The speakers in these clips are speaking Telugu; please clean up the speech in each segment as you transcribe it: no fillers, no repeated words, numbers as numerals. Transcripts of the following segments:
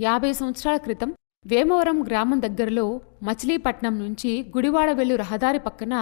50 సంవత్సరాల క్రితం వేమవరం గ్రామం దగ్గరలో మచిలీపట్నం నుంచి గుడివాడ వెళ్ళు రహదారి పక్కన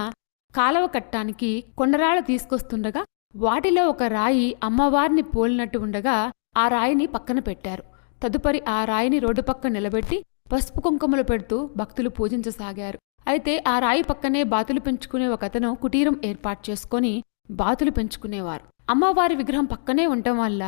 కాలవ కట్టానికి కొండరాళ్ళు తీసుకొస్తుండగా వాటిలో ఒక రాయి అమ్మవారిని పోలినట్టు ఉండగా ఆ రాయిని పక్కన పెట్టారు. తదుపరి ఆ రాయిని రోడ్డు పక్కన నిలబెట్టి పసుపు కుంకుమలు పెడుతూ భక్తులు పూజించసాగారు. అయితే ఆ రాయి పక్కనే బాతులు పెంచుకునే ఒకతను కుటీరం ఏర్పాటు చేసుకుని బాతులు పెంచుకునేవారు. అమ్మవారి విగ్రహం పక్కనే ఉండటం వల్ల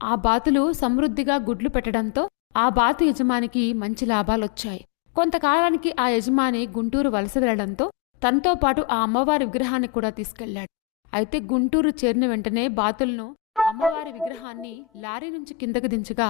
ఆ బాతులు సమృద్ధిగా గుడ్లు పెట్టడంతో ఆ బాతు యజమానికి మంచి లాభాలొచ్చాయి. కొంతకాలానికి ఆ యజమాని గుంటూరు వలస వెళ్లడంతో తనతో పాటు ఆ అమ్మవారి విగ్రహాన్ని కూడా తీసుకెళ్లాడు. అయితే గుంటూరు చేరిన వెంటనే బాతులను అమ్మవారి విగ్రహాన్ని లారీ నుంచి కిందకు దించగా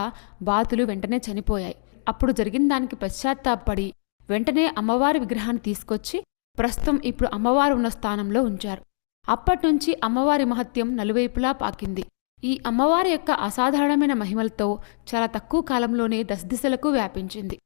బాతులు వెంటనే చనిపోయాయి. అప్పుడు జరిగిన దానికి పశ్చాత్తాపడి వెంటనే అమ్మవారి విగ్రహాన్ని తీసుకొచ్చి ప్రస్తుతం ఇప్పుడు అమ్మవారు ఉన్న స్థానంలో ఉంచారు. అప్పట్నుంచి అమ్మవారి మహత్యం నలువైపులా పాకింది. ఈ అమ్మవారి యొక్క అసాధారణమైన మహిమలతో చాలా తక్కువ కాలంలోనే దశదిశలకు వ్యాపించింది.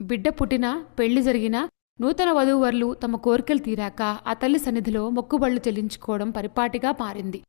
బిడ్డ పుట్టినా, పెళ్లి జరిగినా, నూతన వధూవరులు తమ కోరికలు తీరాక ఆ తల్లి సన్నిధిలో మొక్కుబళ్లు చెల్లించుకోవడం పరిపాటిగా మారింది.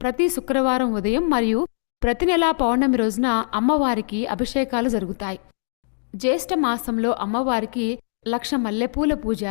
ప్రతి శుక్రవారం ఉదయం మరియు ప్రతి నెలా పౌర్ణమి రోజున అమ్మవారికి అభిషేకాలు జరుగుతాయి. జ్యేష్ఠ మాసంలో అమ్మవారికి 1,00,000 మల్లెపూల పూజ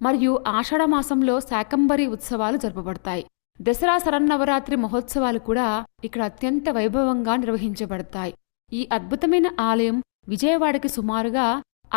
మరియు ఆషాఢమాసంలో శాకంబరి ఉత్సవాలు జరపబడతాయి. దసరా శరన్నవరాత్రి మహోత్సవాలు కూడా ఇక్కడ అత్యంత వైభవంగా నిర్వహించబడతాయి. ఈ అద్భుతమైన ఆలయం విజయవాడకి సుమారుగా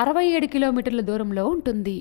67 కిలోమీటర్ల దూరంలో ఉంటుంది.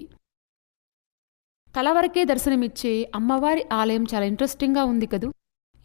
కలవరకే దర్శనమిచ్చే అమ్మవారి ఆలయం చాలా ఇంట్రెస్టింగ్గా ఉంది కదూ.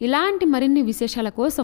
ఇలాంటి మరిన్ని విశేషాల కోసం